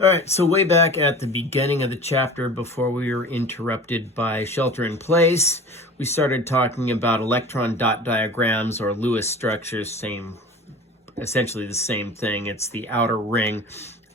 All right, so way back at the beginning of the chapter, before we were interrupted by shelter in place, we started talking about electron dot diagrams or Lewis structures, essentially the same thing. It's the outer ring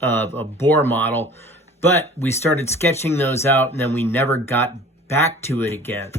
of a Bohr model, but we started sketching those out and then we never got back to it again.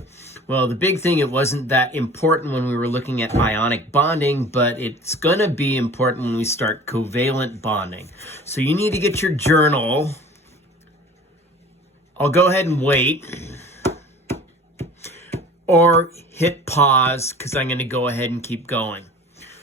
Well, the big thing, it wasn't that important when we were looking at ionic bonding, but it's going to be important when we start covalent bonding. So you need to get your journal. I'll go ahead and wait. Or hit pause, because I'm going to go ahead and keep going.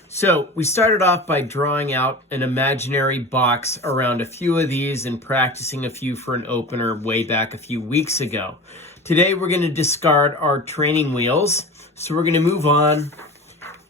So we started off by drawing out an imaginary box around a few of these and practicing a few for an opener way back a few weeks ago. Today we're going to discard our training wheels, so we're going to move on.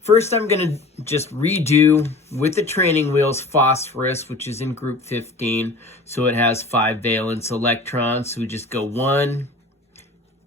First I'm going to just redo with the training wheels phosphorus, which is in group 15, so it has 5 valence electrons. So we just go 1,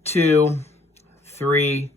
2, 3,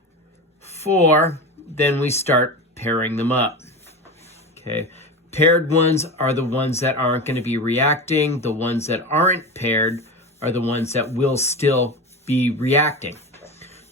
4, then we start pairing them up. Okay, paired ones are the ones that aren't going to be reacting. The ones that aren't paired are the ones that will still be reacting.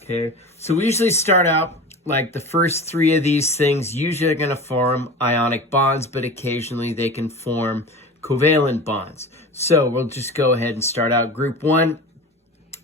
Okay, so we usually start out like the first 3 of these things usually are going to form ionic bonds, but occasionally they can form covalent bonds. So we'll just go ahead and start out group 1,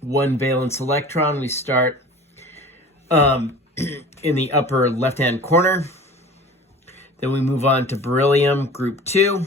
1 valence electron. We start in the upper left-hand corner. Then we move on to beryllium, group 2.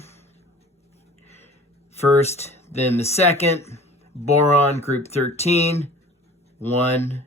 First, then the second. Boron, group 13. 1,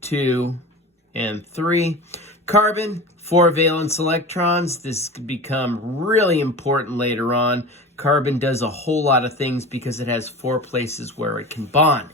2, and 3. Carbon, 4 valence electrons. This could become really important later on. Carbon does a whole lot of things because it has 4 places where it can bond.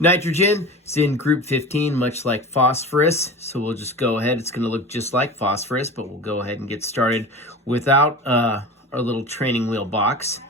Nitrogen is in group 15, much like phosphorus. So we'll just go ahead. It's going to look just like phosphorus, but we'll go ahead and get started without our little training wheel box.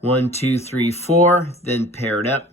1, 2, 3, 4, then paired up.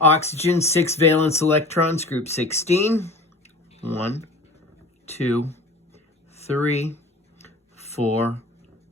Oxygen, 6 valence electrons, group 16. 1, 2, 3, 4,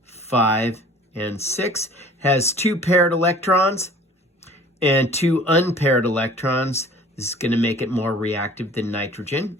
5, and 6. Has 2 paired electrons and 2 unpaired electrons. This is going to make it more reactive than nitrogen.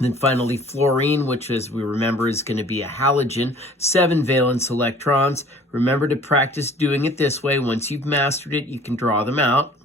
Then finally fluorine, which as we remember is going to be a halogen, 7 valence electrons. Remember to practice doing it this way. Once you've mastered it, you can draw them out.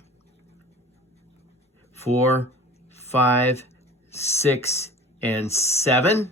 4, 5, 6, and 7.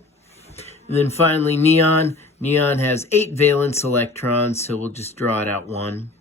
And then finally neon. Neon has 8 valence electrons, so we'll just draw it out. 1,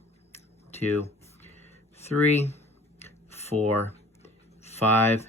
2, 3, 4, 5,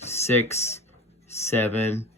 6, 7,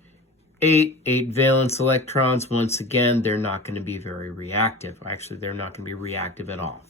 8. 8 valence electrons. Once again, they're not going to be very reactive. Actually, they're not going to be reactive at all.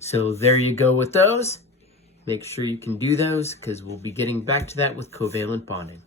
So there you go with those. Make sure you can do those because we'll be getting back to that with covalent bonding.